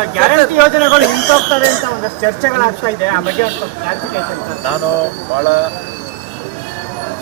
ಈಗ ಗ್ಯಾರಂಟಿ ಯೋಜನೆಗಳು ನಿಂತೋಗ್ತವೆ ಅಂತ ಒಂದಷ್ಟು ಚರ್ಚೆಗಳಾಗ್ತಾ ಇದೆ. ಆ ಬಗ್ಗೆ ಒಂದು ಕ್ಲಾರಿಫಿಕೇಶನ್ ಸರ್. ನಾನು ಭಾಳ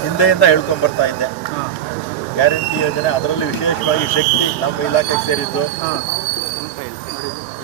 ಹಿಂದೆಯಿಂದ ಹೇಳ್ಕೊಂಬರ್ತಾ ಇದ್ದೆ. ಗ್ಯಾರಂಟಿ ಯೋಜನೆ, ಅದರಲ್ಲಿ ವಿಶೇಷವಾಗಿ ಶಕ್ತಿ ನಮ್ಮ ಇಲಾಖೆಗೆ ಸೇರಿದ್ದು,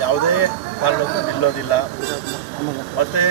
ಯಾವುದೇ ಕಾರಣಕ್ಕೂ ನಿಲ್ಲೋದಿಲ್ಲ. ಮತ್ತು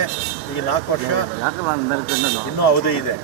ಈ 4 ವರ್ಷ ಇನ್ನೂ ಅವಧಿ ಇದೆ.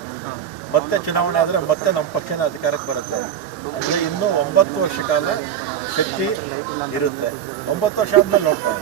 ಮತ್ತೆ ಚುನಾವಣೆ ಆದರೆ ಮತ್ತೆ ನಮ್ಮ ಪಕ್ಷನ ಅಧಿಕಾರಕ್ಕೆ ಬರುತ್ತೆ. ಅಂದರೆ ಇನ್ನೂ 9 ವರ್ಷ ಕಾಲ ಶಕ್ತಿ ಇರುತ್ತೆ. 9 ವರ್ಷ ಆದಮೇಲೆ ನೋಡ್ತಾರೆ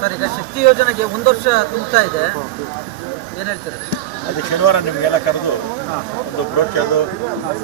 ಸರ್. ಈಗ ಶಕ್ತಿ ಯೋಜನೆಗೆ 1 ವರ್ಷ ತುಂಬ್ತಾ ಇದೆ, ಏನು ಹೇಳ್ತೀರಾ? ಅದು ಶನಿವಾರ ನಿಮಗೆಲ್ಲ ಕರೆದು ಒಂದು ಬ್ರೋಚರು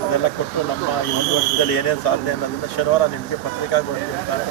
ಅದೆಲ್ಲ ಕೊಟ್ಟು ನಮ್ಮ ಈ 1 ವರ್ಷದಲ್ಲಿ ಏನೇನು ಸಾಧನೆ ಅನ್ನೋದನ್ನ ಶನಿವಾರ ನಿಮಗೆ ಪತ್ರಿಕಾಗೋಷ್ಠಿ ಮುಖಾಂತರ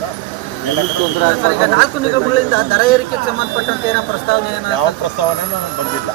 ಸರ್, ಈಗ 4 ನಿಗಮಗಳಿಂದ ದರ ಏರಿಕೆಗೆ ಸಂಬಂಧಪಟ್ಟಂತೆ ಏನೋ ಪ್ರಸ್ತಾವನೆ ಯಾವ ಪ್ರಸ್ತಾವನೆಯೂ ನನಗೆ ಬಂದಿಲ್ಲ.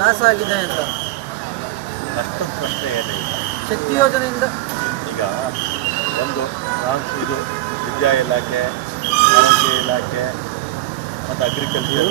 ಲಾಸ್ ಆಗಿದೆ ಅಂತ ಅಷ್ಟೊಂದು ಪ್ರಶ್ನೆ ಏನಿಲ್ಲ. ಶಕ್ತಿ ಯೋಜನೆಯಿಂದ ಈಗ ಒಂದು ಇದು ವಿದ್ಯಾ ಇಲಾಖೆ, ಆರೋಗ್ಯ ಇಲಾಖೆ ಮತ್ತು ಅಗ್ರಿಕಲ್ಚರ್,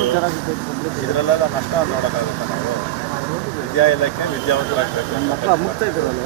ಇದರಲ್ಲೆಲ್ಲ ನಷ್ಟ ನೋಡೋಕ್ಕಾಗುತ್ತೆ. ನಾವು ವಿದ್ಯಾ ಇಲಾಖೆ ವಿದ್ಯಾವಂತರಾಗಬೇಕು,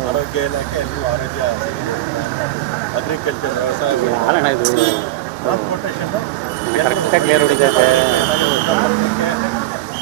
ಆರೋಗ್ಯ ಇಲಾಖೆ ಎಲ್ಲರೂ ಆರೋಗ್ಯ, ಅಗ್ರಿಕಲ್ಚರ್ ವ್ಯವಸಾಯ, ಟ್ರಾನ್ಸ್ಪೋರ್ಟೇಷನ್ನು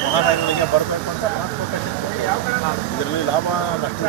ಮಹಾನಗರಗಳಿಗೆ ಬರಬೇಕು ಅಂತ ಟ್ರಾನ್ಸ್ಪೋರ್ಟೇಷನ್, ಇದರಲ್ಲಿ ಲಾಭ ನಷ್ಟ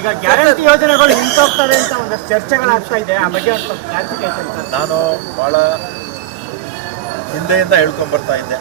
ಈಗ ಗ್ಯಾರಂಟಿ ಯೋಜನೆಗಳು ನಿಂತೋಗ್ತವೆ ಅಂತ ಒಂದಷ್ಟು ಚರ್ಚೆಗಳಾಗ್ತಾ ಇದೆ. ಆ ಬಗ್ಗೆ ಒಂದು ಕ್ಲಾರಿಫಿಕೇಶನ್ ಸರ್. ನಾನು ಭಾಳ ಹಿಂದೆಯಿಂದ ಹೇಳ್ಕೊಂಬರ್ತಾ ಇದ್ದೆ.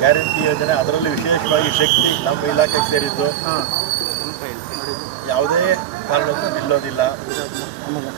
ಗ್ಯಾರಂಟಿ ಯೋಜನೆ, ಅದರಲ್ಲಿ ವಿಶೇಷವಾಗಿ ಶಕ್ತಿ ನಮ್ಮ ಇಲಾಖೆಗೆ ಸೇರಿದ್ದು, ಯಾವುದೇ ಕಾರಣಕ್ಕೂ ನಿಲ್ಲೋದಿಲ್ಲ.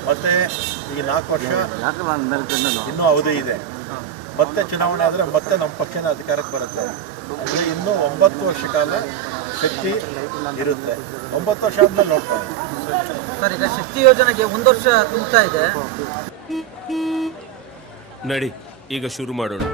ಮತ್ತು ಈ 4 ವರ್ಷ ಇನ್ನೂ ಅವಧಿ ಇದೆ. ಮತ್ತೆ ಚುನಾವಣೆ ಆದರೆ ಮತ್ತೆ ನಮ್ಮ ಪಕ್ಷನ ಅಧಿಕಾರಕ್ಕೆ ಬರುತ್ತೆ. ಅಂದರೆ ಇನ್ನೂ 9 ವರ್ಷ ಕಾಲ ಶಕ್ತಿ ಇರುತ್ತೆ. 9 ವರ್ಷ ಆದಮೇಲೆ ನೋಡ್ತಾರೆ ಸರ್. ಈಗ ಶಕ್ತಿ ಯೋಜನೆಗೆ 1 ವರ್ಷ ತುಂಬ್ತಾ ಇದೆ. ನಡಿ ಈಗ ಶುರು ಮಾಡೋಣ.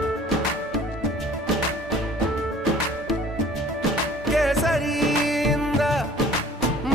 ಕೇಸರಿಯಿಂದ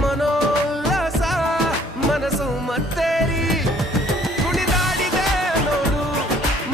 ಮನೋಲ್ಲಾಸ ಮನಸ್ಸು ಮತ್ತೇರಿ ಕುಣಿದಾಡಿದೆ ನೋಡು,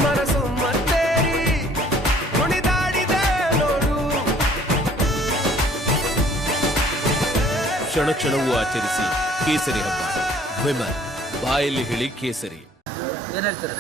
ಮನಸ್ಸು ಮತ್ತೇರಿ ಕುಣಿದಾಡಿದೆ ನೋಡು. ಕ್ಷಣ ಕ್ಷಣವೂ ಆಚರಿಸಿ ಕೇಸರಿ ಹಬ್ಬ. ವಿಮಲ್ ಬಾಯಲ್ಲಿ ಹೇಳಿ ಕೇಸರಿ. ಏನು ಹೇಳ್ತೀರಾ?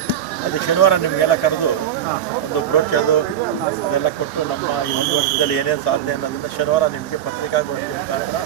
ಅದು ಶನಿವಾರ ನಿಮಗೆಲ್ಲ ಕರೆದು ಒಂದು ಬ್ರೋಚರು ಅದೆಲ್ಲ ಕೊಟ್ಟು ನಮ್ಮ ಈ 1 ವರ್ಷದಲ್ಲಿ ಏನೇನು ಸಾಧನೆ ಅನ್ನೋದನ್ನ ಶನಿವಾರ ನಿಮಗೆ ಪತ್ರಿಕಾಗೋಷ್ಠಿ ಮುಖಾಂತರ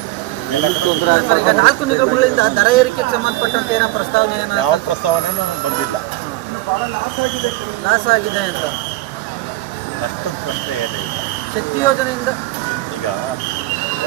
ಸರ್, ಈಗ 4 ನಿಗಮಗಳಿಂದ ದರ ಏರಿಕೆಗೆ ಸಂಬಂಧಪಟ್ಟಂತೆ ಏನೋ ಪ್ರಸ್ತಾವನೆ ಯಾವ ಪ್ರಸ್ತಾವನೆಯೂ ನನಗೆ ಬಂದಿಲ್ಲ. ಲಾಸ್ ಆಗಿದೆ ಅಂತ ಅಷ್ಟೊಂದು ಪ್ರಶ್ನೆ ಏನಿಲ್ಲ. ಶಕ್ತಿ ಯೋಜನೆಯಿಂದ ಈಗ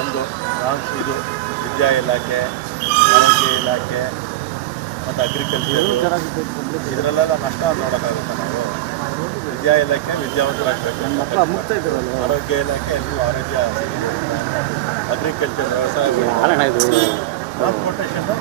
ಒಂದು ಇದು ವಿದ್ಯಾ ಇಲಾಖೆ, ಆರೋಗ್ಯ ಇಲಾಖೆ ಮತ್ತು ಅಗ್ರಿಕಲ್ಚರ್, ಇದರಲ್ಲೆಲ್ಲ ನಷ್ಟ ನೋಡೋಕ್ಕಾಗುತ್ತೆ. ನಾವು ವಿದ್ಯಾ ಇಲಾಖೆ ವಿದ್ಯಾವಂತರಾಗಬೇಕು, ಆರೋಗ್ಯ ಇಲಾಖೆ ಎಲ್ಲರೂ ಆರೋಗ್ಯ, ಅಗ್ರಿಕಲ್ಚರ್ ವ್ಯವಸಾಯ, ಟ್ರಾನ್ಸ್ಪೋರ್ಟೇಷನ್ನು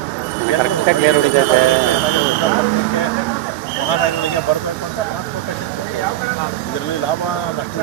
ಮಹಾನಗರಗಳಿಗೆ ಬರಬೇಕು ಅಂತ ಟ್ರಾನ್ಸ್ಪೋರ್ಟೇಷನ್, ಇದರಲ್ಲಿ ಲಾಭ ನಷ್ಟ